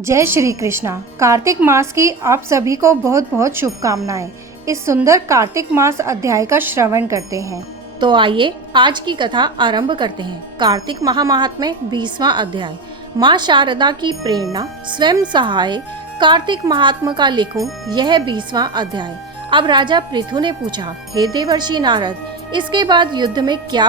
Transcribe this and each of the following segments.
जय श्री कृष्णा। कार्तिक मास की आप सभी को बहुत बहुत शुभकामनाएं। इस सुंदर कार्तिक मास अध्याय का श्रवण करते हैं। तो आइए आज की कथा आरंभ करते हैं। कार्तिक महामाहात्म्य 20वां अध्याय। माँ शारदा की प्रेरणा स्वयं सहाय। कार्तिक महात्म्य का लिखूं यह 20वां अध्याय। अब राजा पृथु ने पूछा, हे देवर्षि नारद, इसके बाद युद्ध में क्या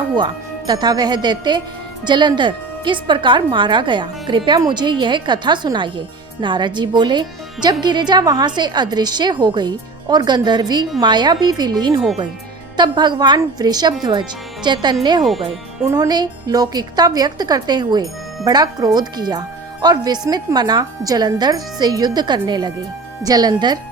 हुआ तथा वह दैत्य जलंधर किस प्रकार मारा गया, कृपया मुझे यह कथा सुनाइए। नारद जी बोले, जब गिरिजा वहां से अदृश्य हो गई और गंधर्वी माया भी विलीन हो गई, तब भगवान वृषभध्वज चैतन्य हो गए। उन्होंने लौकिकता व्यक्त करते हुए बड़ा क्रोध किया और विस्मित मना जलंधर से युद्ध करने लगे। जलंधर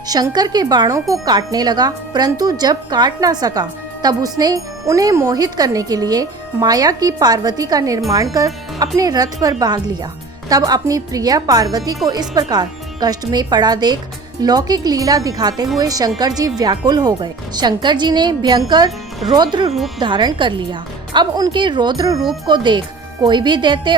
शंकर के बाणों को काटने लगा, परंतु जब काट ना सका तब उसने उन्हें मोहित करने के लिए माया की पार्वती का निर्माण कर अपने रथ पर बांध लिया। तब अपनी प्रिया पार्वती को इस प्रकार कष्ट में पड़ा देख लौकिक लीला दिखाते हुए शंकर जी व्याकुल हो गए। शंकर जी ने भयंकर रौद्र रूप धारण कर लिया। अब उनके रौद्र रूप को देख कोई भी दैत्य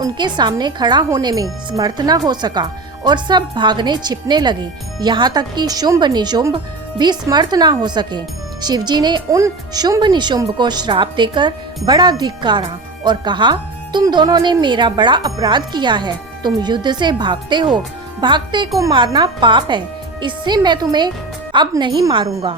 उनके सामने खड़ा होने में समर्थ न हो सका और सब भागने छिपने लगे। यहाँ तक कि शुंभ निशुंभ भी समर्थ न हो सके। शिवजी ने उन शुंभ निशुंभ को श्राप देकर बड़ा धिक्कारा और कहा, तुम दोनों ने मेरा बड़ा अपराध किया है। तुम युद्ध से भागते हो, भागते को मारना पाप है। इससे मैं तुम्हें अब नहीं मारूंगा,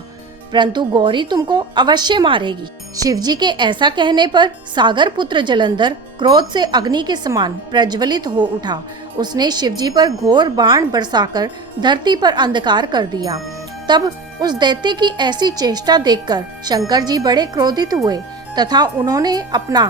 परंतु गौरी तुमको अवश्य मारेगी। शिवजी के ऐसा कहने पर सागर पुत्र जलंधर क्रोध से अग्नि के समान प्रज्वलित हो उठा। उसने शिवजी पर घोर बाण बरसाकर धरती पर अंधकार कर दिया। तब उस दैत्य की ऐसी चेष्टा देखकर शंकर जी बड़े क्रोधित हुए तथा उन्होंने अपना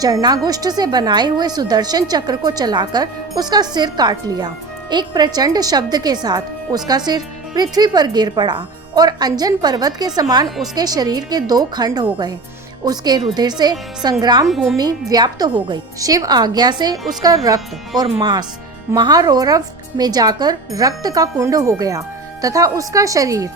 चरणागुष्ठ से बनाए हुए सुदर्शन चक्र को चलाकर उसका सिर काट लिया। एक प्रचंड शब्द के साथ उसका सिर पृथ्वी पर गिर पड़ा और अंजन पर्वत के समान उसके शरीर के 2 खंड हो गए। उसके रुधिर से संग्राम भूमि व्याप्त हो गई। शिव आज्ञा से उसका रक्त और मांस महारौरव में जाकर रक्त का कुंड हो गया तथा उसका शरीर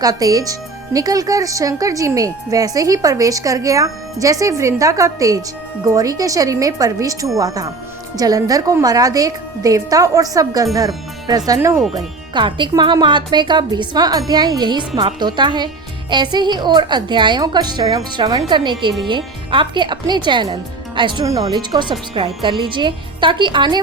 का तेज निकलकर शंकर जी में वैसे ही प्रवेश कर गया जैसे वृंदा का तेज गौरी के शरीर में प्रविष्ट हुआ था। जलंधर को मरा देख देवता और सब गंधर्व प्रसन्न हो गए। कार्तिक महामाहात्म्य का 20वां अध्याय यही समाप्त होता है। ऐसे ही और अध्यायों का श्रवण करने के लिए आपके अपने चैनल एस्ट्रो नॉलेज को सब्सक्राइब कर लीजिए ताकि आने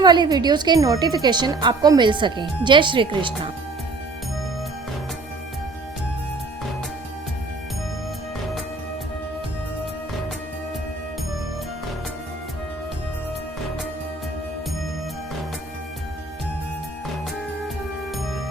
वाले वीडियोस के नोटिफिकेशन आपको मिल सके। जय श्री कृष्णा।